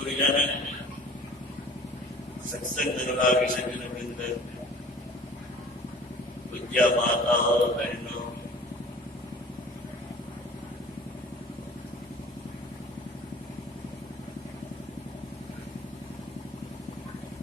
गुरुजन, सत्संग अनुरागी सज्जन वृंद, पूज्य माताओं बहनों,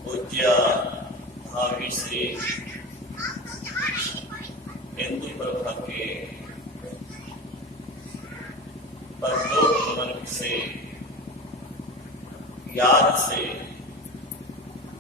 पूज्य भावी श्री हिंदू प्रभा के परलोक मन से याद से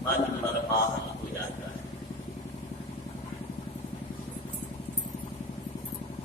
मन मनमाहन हो जाता है।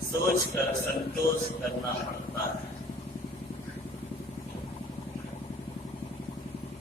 सोचकर संतोष करना पड़ता है।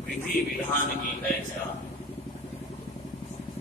विधि विधान की ऐसा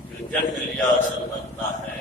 जो जन्म लिया सो बनता है।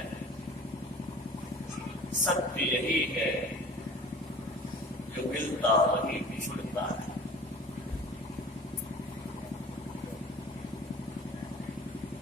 सत्य यही है जो मिलता वही बिछुड़ता है।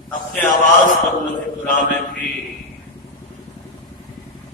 अपने आवास पर मधेपुरा में भी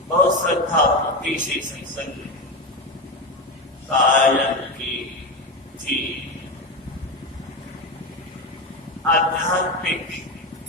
बहुत श्रद्धा भक्ति से सत्संग का आयोजन की थी। आध्यात्मिक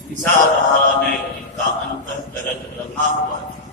विचारधारा में इनका अंतःकरण रंगा हुआ था।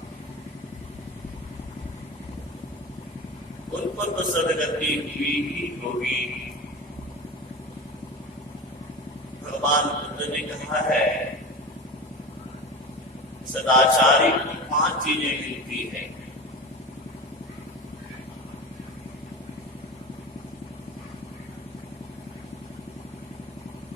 उन पर तो सदगति हुई ही होगी। भगवान बुद्ध ने कहा है, सदाचारी की 5 चीजें मिलती है।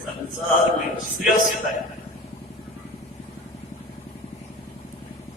संसार में श्रेयस्ता है,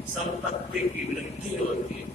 संपत्ति की वृद्धि होती है।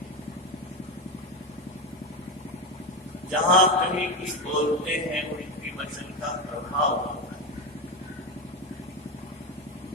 जहां कहीं कुछ बोलते हैं उनके वचन का प्रभाव होता है।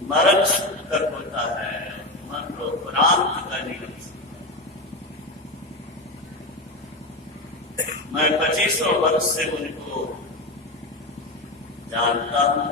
मरण कर होता है, मन को प्रांत का निगम। मैं 25 वर्ष से उनको जानता हूं।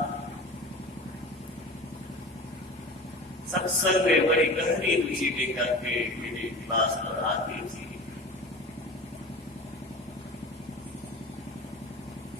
सत्संग में बड़ी गहरी रुचि लेकर के मेरे क्लास पर आती थी।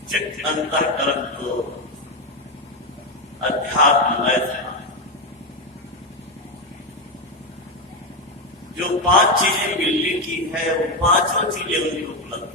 चित्त अंतःकरण को अध्यात्ममय था। जो 5 चीजें मिलने की है वो 5 चीजें उनको उपलब्ध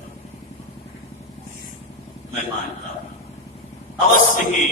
मैं मानता हूं। अवश्य ही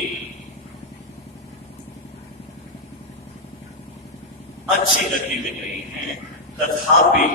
अच्छी गति में गई हैं, तथापि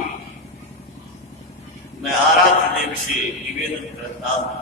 मैं आराध्य देव से निवेदन करता हूं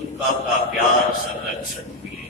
उनका का प्यार संरक्षण मिले।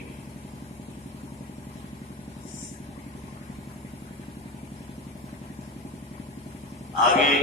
आगे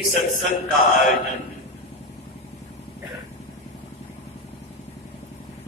इस सत्संग का आयोजन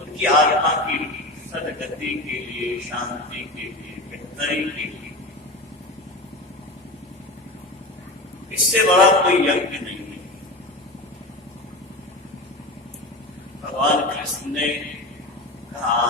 उनकी आत्मा की सदगति के लिए, शांति के लिए, बेहतरी के लिए, इससे बड़ा कोई यज्ञ नहीं है। भगवान कृष्ण ने कहा,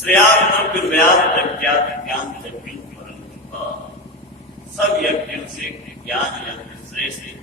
श्रेयाद्रव्य व्याज्ञात ज्ञान यज्ञ सब यज्ञों से ज्ञान यज्ञ श्रेष्ठ है।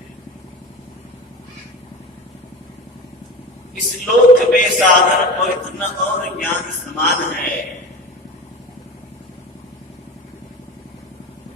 इस लोक में साधन पवित्र न और ज्ञान समान है।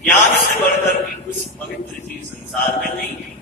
ज्ञान से बढ़कर भी कुछ पवित्र चीज संसार में नहीं है।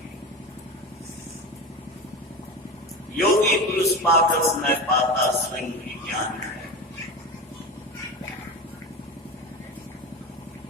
योगी पुरुष पाकर समय पाता स्वयं ही ज्ञान है।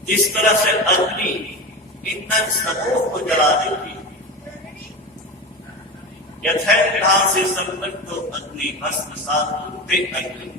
जिस तरह से अग्नि ईंधन समूह को जला देती है, यथार्थ से संबद्ध अग्नि भस्मसात होते अग्नि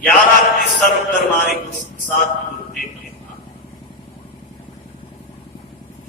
11 के सर्वकर्माणी भस्मसात होते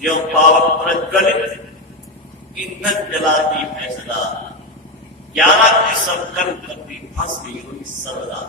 जो पावक प्रज्वलित ईंधन जलाती है सदा, 11 के सब कर्म करती भस्म योगी सर्वदा।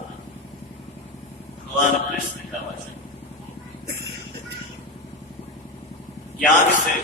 भगवान कृष्ण का वचन। ज्ञान से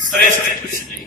श्रेष्ठ कुछ नहीं।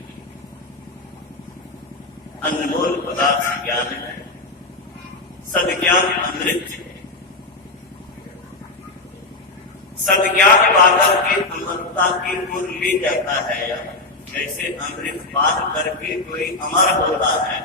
अनमोल पदार्थ ज्ञान है। सद्ज्ञान अमृत है। सद्ज्ञान पाकर के अमरता की ओर ले जाता है। जैसे अमृत पान करके कोई अमर होता है,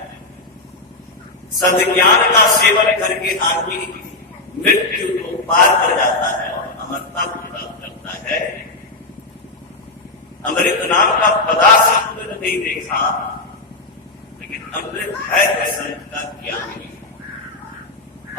सद्ज्ञान का सेवन करके आदमी मृत्यु को पार कर जाता है और अमरता को प्राप्त करता है। अमृत नाम का पदार्थ नहीं देखा, लेकिन अमृत है तो संत का ज्ञान ही,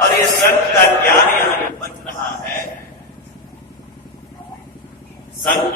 और ये संत का ज्ञान यहां बच रहा है। संत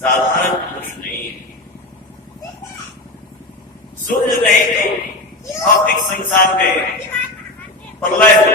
साधारण पुरुष नहीं है, सूर्य नहीं तो भौतिक संसार में प्रलय हो,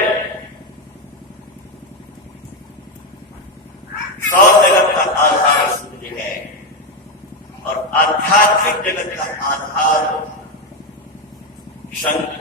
सौर जगत का आधार सूर्य है और आध्यात्मिक जगत का आधार संत।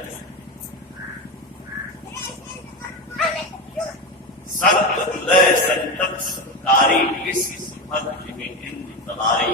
संत लय संतत सुखारी विश्व सुभग में इंद्र तवारी।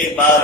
एक बार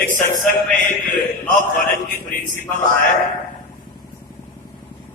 एक सत्संग में एक लॉ कॉलेज के प्रिंसिपल आए,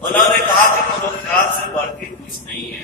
उन्होंने कहा कि परोपकार से बढ़ के कुछ नहीं है।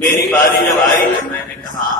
मेरी बारी जब आई तो मैंने कहा,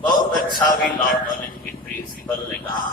बहुत अच्छा भी लॉ कॉलेज के प्रिंसिपल ने कहा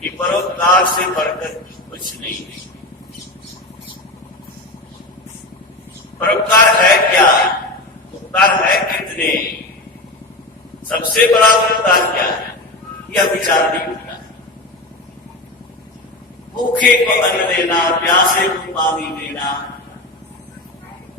कि परोपकार से बढ़कर कुछ नहीं है। परोपकार है क्या? उपकार है कितने? सबसे बड़ा उपकार क्या है? यह विचार नहीं होता है। भूखे को अन्न देना, प्यासे को पानी देना,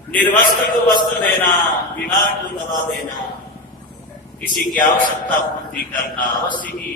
निर्वस्त्र को वस्त्र देना, बीमार को दवा देना, किसी की आवश्यकता पूर्ति करना अवश्य ही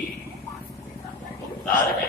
उपकार है।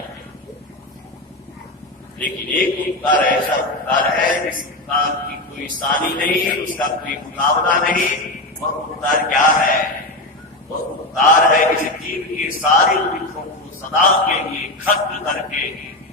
लेकिन एक उपकार ऐसा उपकार है जिस उपकार की कोई सानी नहीं, उसका कोई मुकाबला नहीं। वह उपकार क्या है? वह उपकार है किसी जीव के सारे दुखों को सदा के लिए खत्म करके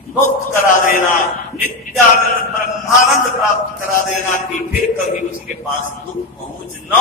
मुक्त करा देना, नित्यानंद ब्रह्मानंद प्राप्त करा देना कि फिर कभी उसके पास दुख पहुंच न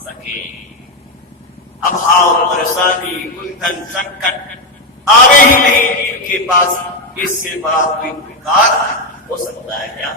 सके। अभाव, परेशानी, उलझन, संकट आवे ही नहीं जीव के पास। इससे बड़ा कोई विकार हो सकता है क्या?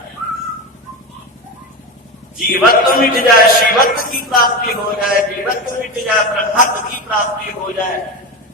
जीवत्व मिट जाए, शिवत्व की प्राप्ति हो जाए, जीवत्व मिट जाए, ब्रह्मत्व की प्राप्ति हो जाए,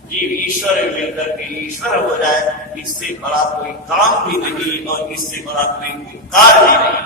जीव ईश्वर मिलकर के ईश्वर हो जाए, इससे बड़ा कोई काम भी नहीं और इससे बड़ा कोई विकार भी नहीं।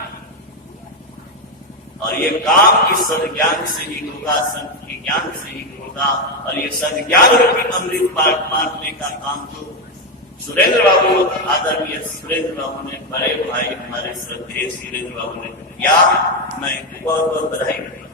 और ये काम इस सद्ज्ञान से ही होगा, संत के ज्ञान से ही होगा। और ये सद्ज्ञान रूपी अमृत बांटने का काम तो सुरेंद्र बाबू, आदरणीय सुरेंद्र बाबू ने, बड़े भाई हमारे श्रद्धेय सुरेंद्र बाबू ने किया। मैं बहुत बहुत बधाई करता हूं।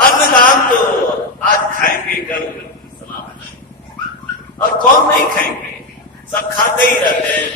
अन्नदान तो आज खाएंगे, कल समाप्त, और कौन नहीं खाएंगे? सब खाते ही रहते हैं।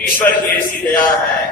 ईश्वर की ऐसी दया है,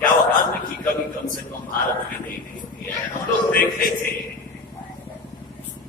क्या वो अन्न की कभी कम से कम भारत में नहीं देखती है? हम लोग देखे थे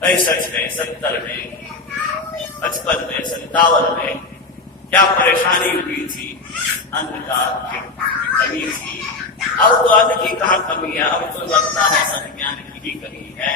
65 में, 70 में, 55 में, 57 में क्या परेशानी हुई थी, अन्न का कमी थी। अब तो अन्न की कहाँ कमी है? अब तो लगता है सद्ज्ञान की ही कमी है,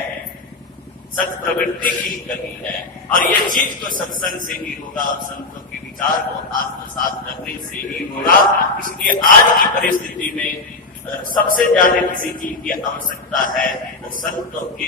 सत प्रवृत्ति की कमी है। और ये चीज तो सत्संग से ही होगा और संतों के विचार को आत्मसात करने से ही होगा। इसलिए आज की परिस्थिति में सबसे ज्यादा किसी चीज की आवश्यकता है तो संतों के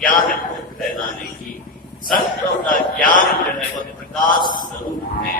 ज्ञान को फैलाने की। संतों का ज्ञान जो है वो प्रकाश स्वरूप है।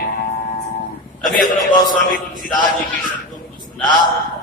अभी अपने गोस्वामी तुलसीदास जी के शब्दों को सुना,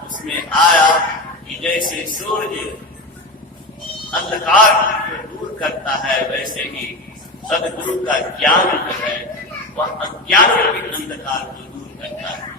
उसमें आया कि जैसे सूर्य अंधकार को दूर करता है, वैसे ही सदगुरु का ज्ञान जो है वह अज्ञान रूपी अंधकार को दूर करता है।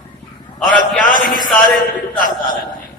और अज्ञान ही सारे दुख का कारण है।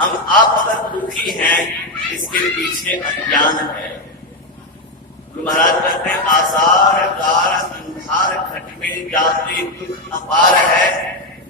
हम आप अगर दुखी हैं, इसके पीछे अज्ञान है। गुरु महाराज कहते हैं, आसार कार अंधार घट में जाते दुख अपार है,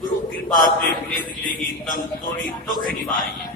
गुरु कृपा से भेद लेगी तम थोड़ी दुख निभाइए।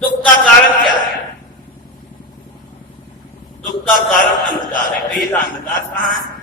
दुख का कारण क्या है? दुख का कारण अंधकार है। कहीं का अंधकार कहाँ है?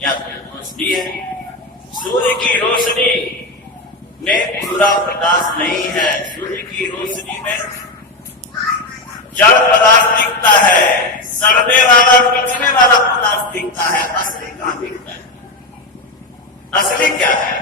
या तो रोशनी है, सूर्य की रोशनी में पूरा प्रकाश नहीं है। सूर्य की रोशनी में जड़ पदार्थ दिखता है, सड़ने वाला पिछने वाला पदार्थ दिखता है, असली कहां दिखता है? असली क्या है?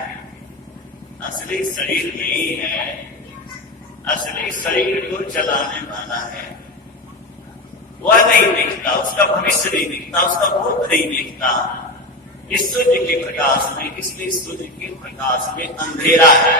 असली शरीर नहीं है। असली शरीर को चलाने वाला है, वह नहीं दिखता, उसका भविष्य नहीं दिखता, उसका भूत नहीं दिखता। इस सूर्य के प्रकाश में, इसलिए सूर्य के प्रकाश में अंधेरा है।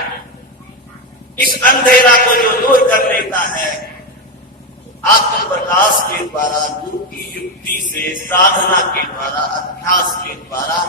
इस अंधेरा को जो दूर कर लेता है आत्म प्रकाश के द्वारा, गुरु की युक्ति से, साधना के द्वारा, अभ्यास के द्वारा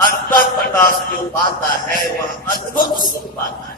अंतर प्रकाश जो पाता है वह अद्भुत सुख पाता है।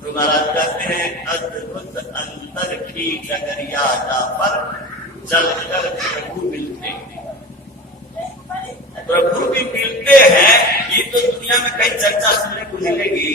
तो महाराज कहते हैं अद्भुत अंतर की डगरिया जा पर चल कर प्रभु मिलते हैं। प्रभु भी मिलते हैं, ये तो दुनिया में कई चर्चा सुनने को मिलेगी।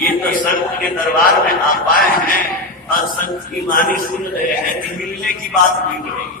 ये तो संत के दरबार में आप आए हैं और संत की वाणी सुन रहे हैं कि मिलने की बात भी मिलेगी।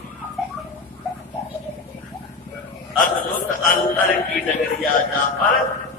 अद्भुत अंतर की डगरिया जा पर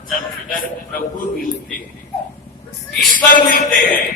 चल कर प्रभु मिलते हैं, ईश्वर मिलते हैं।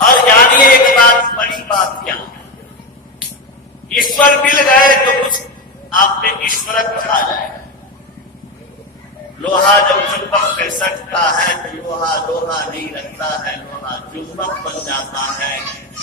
और जानिए एक बात, बड़ी बात क्या, ईश्वर मिल गए तो कुछ आप पे ईश्वरत्व आ जाएगा। लोहा जब चुंबक पे सटता है तो लोहा लोहा नहीं रहता है, लोहा चुंबक बन जाता है।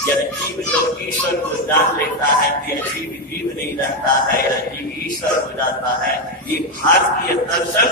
यह जीव जब ईश्वर को जान लेता है तो यह जीव जीव नहीं रहता है, यह जीव ईश्वर हो जाता है। ये भारतीय दर्शन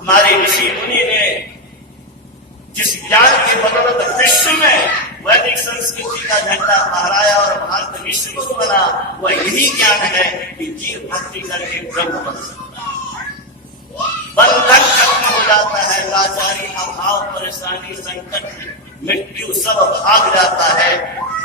हमारे ऋषि मुनि ने जिस ज्ञान के बदौलत विश्व में वैदिक संस्कृति का झंडा फहराया और भारत विश्व गुरु बना, वह यही ज्ञान है कि जीव भक्ति करके ब्रह्म बन सकता है। बंधन खत्म हो जाता है, लाचारी, अभाव, परेशानी, संकट, मृत्यु सब भाग जाता है,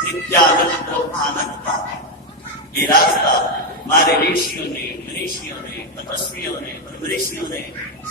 नित्यानंद आनंद पाता है। ये रास्ता हमारे ऋषियों ने, मनीषियों ने, तपस्वियों ने, ऋषियों ने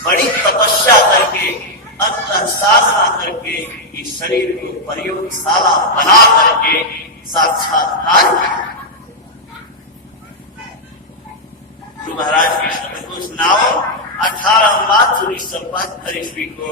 बड़ी तपस्या करके, अंतर साधना करके, इस शरीर को प्रयोगशाला बना करके साक्षात्कार किया। तो महाराज के शब्द को सुनाओ। 18 मार्च 1972 ईस्वी को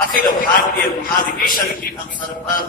अखिल भारतीय महाधिवेशन के अवसर पर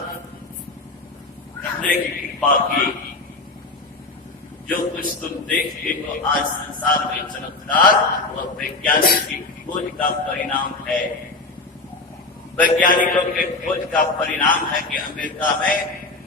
कहने की कृपा की। जो कुछ तुम देखते हो आज संसार में चमत्कार, वह वैज्ञानिक की खोज का परिणाम है। वैज्ञानिकों के खोज का परिणाम है कि अमेरिका में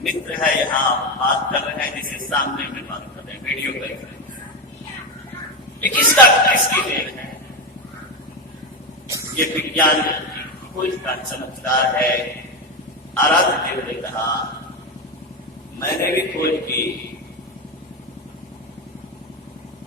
मित्र है, यहाँ बात कर रहे हैं, जिसे सामने में बात कर रहे हैं, वीडियो कर रहे हैं। किसका किसकी देन है? ये विज्ञान की खोज का चमत्कार है। आराध्य देव ने कहा, मैंने भी खोज की।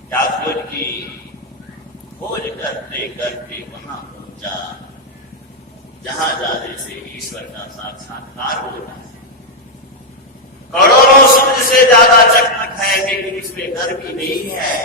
क्या खोज की? खोज करते करते वहां पहुंचा जहां जाने से ईश्वर का साक्षात्कार हो जाए। करोड़ों सूर्य से ज्यादा चकमक है, लेकिन उसमें गर्मी नहीं है,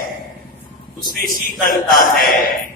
उसमें शीतलता है।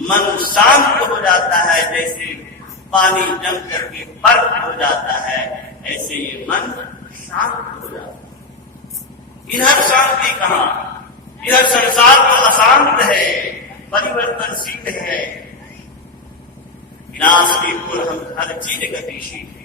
मन शांत हो जाता है, जैसे पानी जम करके बर्फ हो जाता है, ऐसे ये मन शांत हो जाता है। इधर शांति कहां? इधर संसार तो अशांत है, परिवर्तनशील है, विनाश की ओर हम हर चीज गतिशील है।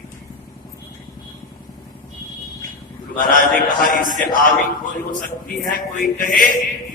गुरु महाराज ने कहा, इससे आगे खोज हो सकती है? कोई कहे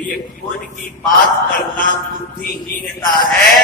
ये खोज की बात करना बुद्धिहीनता है।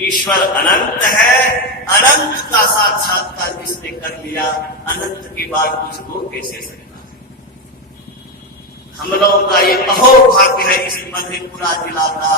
ईश्वर अनंत है, अनंत का साक्षात्कार जिसने कर लिया, अनंत के बाद कुछ हो कैसे सकता है? हम लोगों का ये अहोभाग्य है इस मधेपुरा जिला का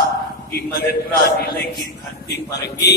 कि मधेपुरा जिले की धरती पर की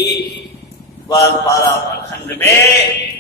ग्वालपारा प्रखंड में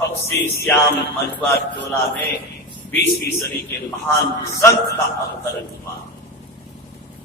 फक्सी श्याम मजुआ टोला में 20वीं सदी के महान संत का अवतरण हुआ।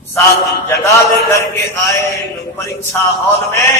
साथ जगह लेकर के आए लोग परीक्षा हॉल में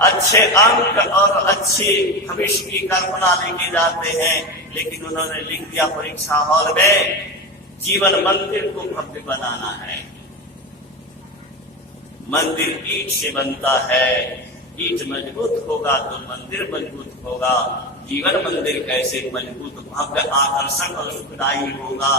अच्छे अंक और अच्छी भविष्य की कल्पना लेके जाते हैं, लेकिन उन्होंने लिख दिया परीक्षा हॉल में जीवन मंदिर को भव्य बनाना है। मंदिर ईंट से बनता है, ईंट मजबूत होगा तो मंदिर मजबूत होगा। जीवन मंदिर कैसे मजबूत, भव्य, आकर्षक और सुखदायी होगा?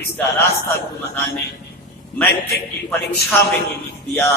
इसका रास्ता गुरुमहाराज ने मैट्रिक की परीक्षा में ही लिख दिया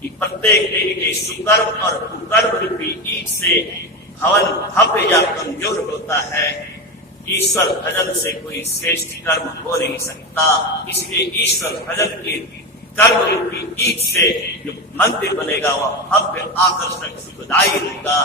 कि प्रत्येक दिन के सुकर्म और कुकर्म रूपी ईट से भवन भव्य या कमजोर होता है। ईश्वर भजन से कोई श्रेष्ठ कर्म हो नहीं सकता। इसलिए ईश्वर भजन के कर्म रूपी ईट से जो मंदिर बनेगा वह भव्य आकर्षक सुखदायी होगा।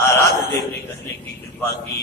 आराध्य देव ने कहने की कृपा की।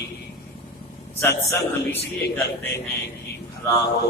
सत्संग हम इसलिए करते हैं कि भला हो।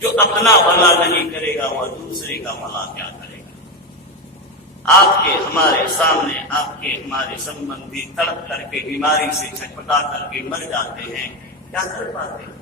जो अपना भला नहीं करेगा वह दूसरे का भला क्या करेगा। आपके हमारे सामने आपके हमारे संबंधी तड़प करके बीमारी से छटपटा करके मर जाते हैं, क्या कर पाते हैं।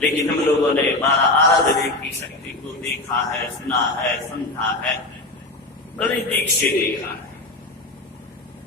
लेकिन हम लोगों ने हमारा आराध्य देव की शक्ति को देखा है, सुना है, समझा है, बड़ी दीख से देखा है।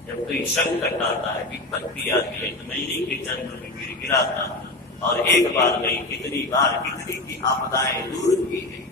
जब कोई संकट आता है, विपत्ति आती है, तो मैं इन्हीं के चरणों में गिर गिराता हूँ और एक बार नहीं कितनी बार कितनी की आपदाएं दूर की है।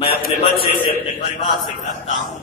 मैं अपने बच्चे से अपने परिवार से कहता हूँ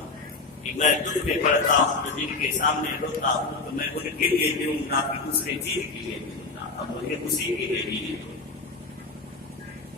कि मैं दुख में पड़ता हूँ तो जिनके सामने रोता हूँ तो मैं उनके लिए दूंगा कि दूसरे चीज के लिए दूंगा। अब मुझे उसी के लिए नहीं दो।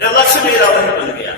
जब लक्ष्य मेरा वही बन गया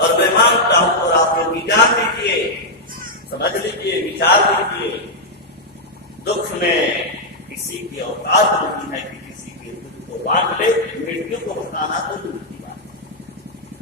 और मैं मांगता हूँ और आप लोग ज्ञान लीजिए, समझ लीजिए, विचार लीजिए। दुख में किसी की औकात नहीं है कि किसी के दुख को बांट ले। मृत्यु को बताना तो दूर की बात,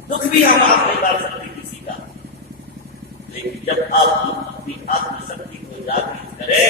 दुख भी हम आप नहीं बांट सकते किसी का। लेकिन जब आप अपनी आत्मशक्ति को जागृत करें,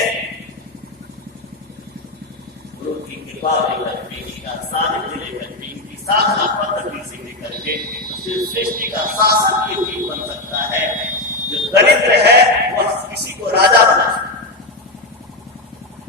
गुरु की कृपा लेकर के, का सानिध्य लेकर के, इनकी साधना पद्धति से लेकर के सृष्टि का शासक ये चीज बन सकता है। जो दरिद्र है वह किसी को राजा बना सकता है।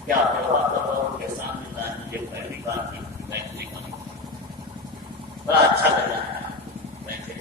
क्या के सामने पहली बार बैठने का बड़ा अच्छा लगा बैठे।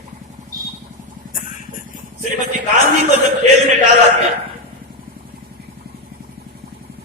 श्रीमती गांधी को जब जेल में डाला गया,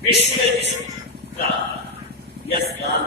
विश्व में जिसका यश गान,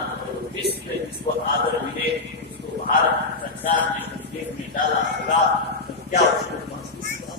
विश्व में जिसको आदर मिले, उसको भारत संसार ने जेल में डाला होगा तो क्या उसको महसूस हुआ।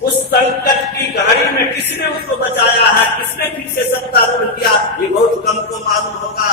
उस संकट की घड़ी में किसने उसको बचाया है, किसने फिर से सत्तारूढ़ किया, ये बहुत कम को मालूम होगा।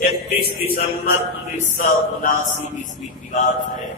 31 दिसंबर 1979 ईस्वी की बात है।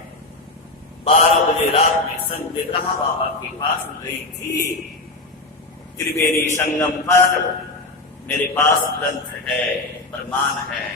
12 बजे रात में संत बिरहा बाबा के पास गई थी। त्रिवेणी संगम पर मेरे पास ग्रंथ है, प्रमाण है।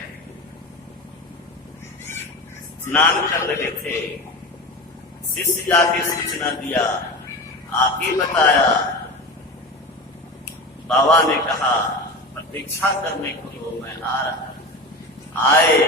स्नान कर रहे थे, शिष्य जाके सूचना दिया, आके बताया। बाबा ने कहा प्रतीक्षा करने को तो मैं आ रहा। आए,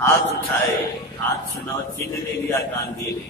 हाथ उठाए, हाथ सुना, चिन्ह ले लिया गांधी ने,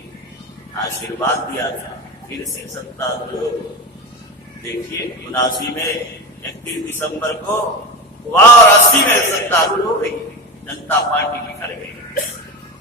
आशीर्वाद दिया था। फिर से सत्तारूढ़ देखिए 79 में 31 दिसंबर को और 80 में सत्तारूढ़ हो गई, जनता पार्टी बिखर गई।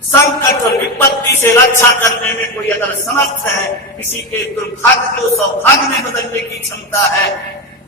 संकट और विपत्ति से रक्षा करने में कोई अगर समर्थ है, किसी के दुर्भाग्य को सौभाग्य में बदलने की क्षमता है,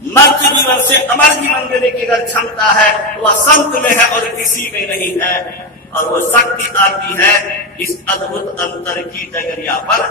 मर्त्य जीवन से अमर जीवन देने की अगर क्षमता है, वह संत में है और किसी में नहीं है। और वो शक्ति आती है इस अद्भुत अंतर की डगरिया पर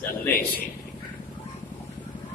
चलने से।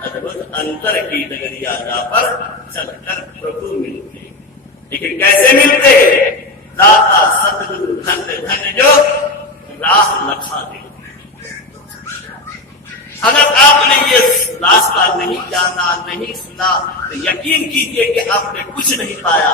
अद्भुत अंतर की डगरिया पर चलकर प्रभु मिलते। लेकिन कैसे मिलते? दाता सतगुरु धन्य धन्य जो राह लखा दे। अगर आपने ये रास्ता नहीं जाना, नहीं सुना, तो यकीन कीजिए कि आपने कुछ नहीं पाया।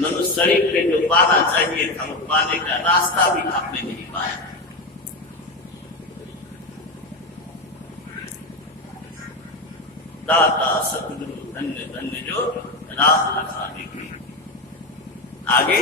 मनुष्य शरीर में जो पाना चाहिए था वो पाने का रास्ता भी आपने नहीं पाया। दाता सतगुरु धन्य धन्य जो राह लखा दे। आगे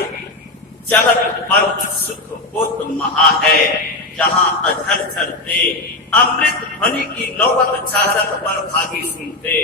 चलत पंथ सुख पोत महा है, जहां अधर चलते अमृत ध्वनि की नौबत चाहत पर भागी सुनते।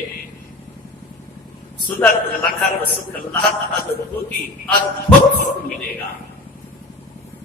सुदर्थ लखन सुख लहत अद्भुति अद्भुत सुख मिलेगा।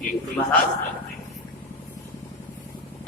ये महाराज करते हैं।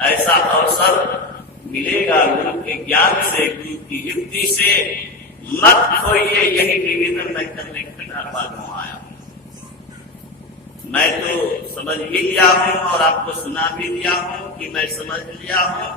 ऐसा अवसर मिलेगा गुरु के ज्ञान से, गुरु की युक्ति से। मत खोइए, यही निवेदन मैं करने के आया। मैं तो समझ ही लिया हूँ और आपको सुना भी दिया हूँ कि मैं समझ लिया हूँ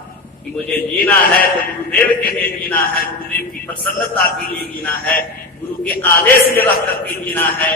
कि मुझे जीना है तो गुरुदेव के लिए जीना है, गुरुदेव की प्रसन्नता के लिए जीना है। गुरु के आदेश में रह करके जीना है,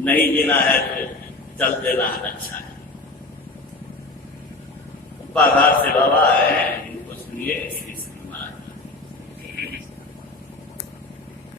नहीं जीना है तो चल देना अच्छा है। उपाघाट से बाबा है, इनको सुनिए श्री श्री महाराज।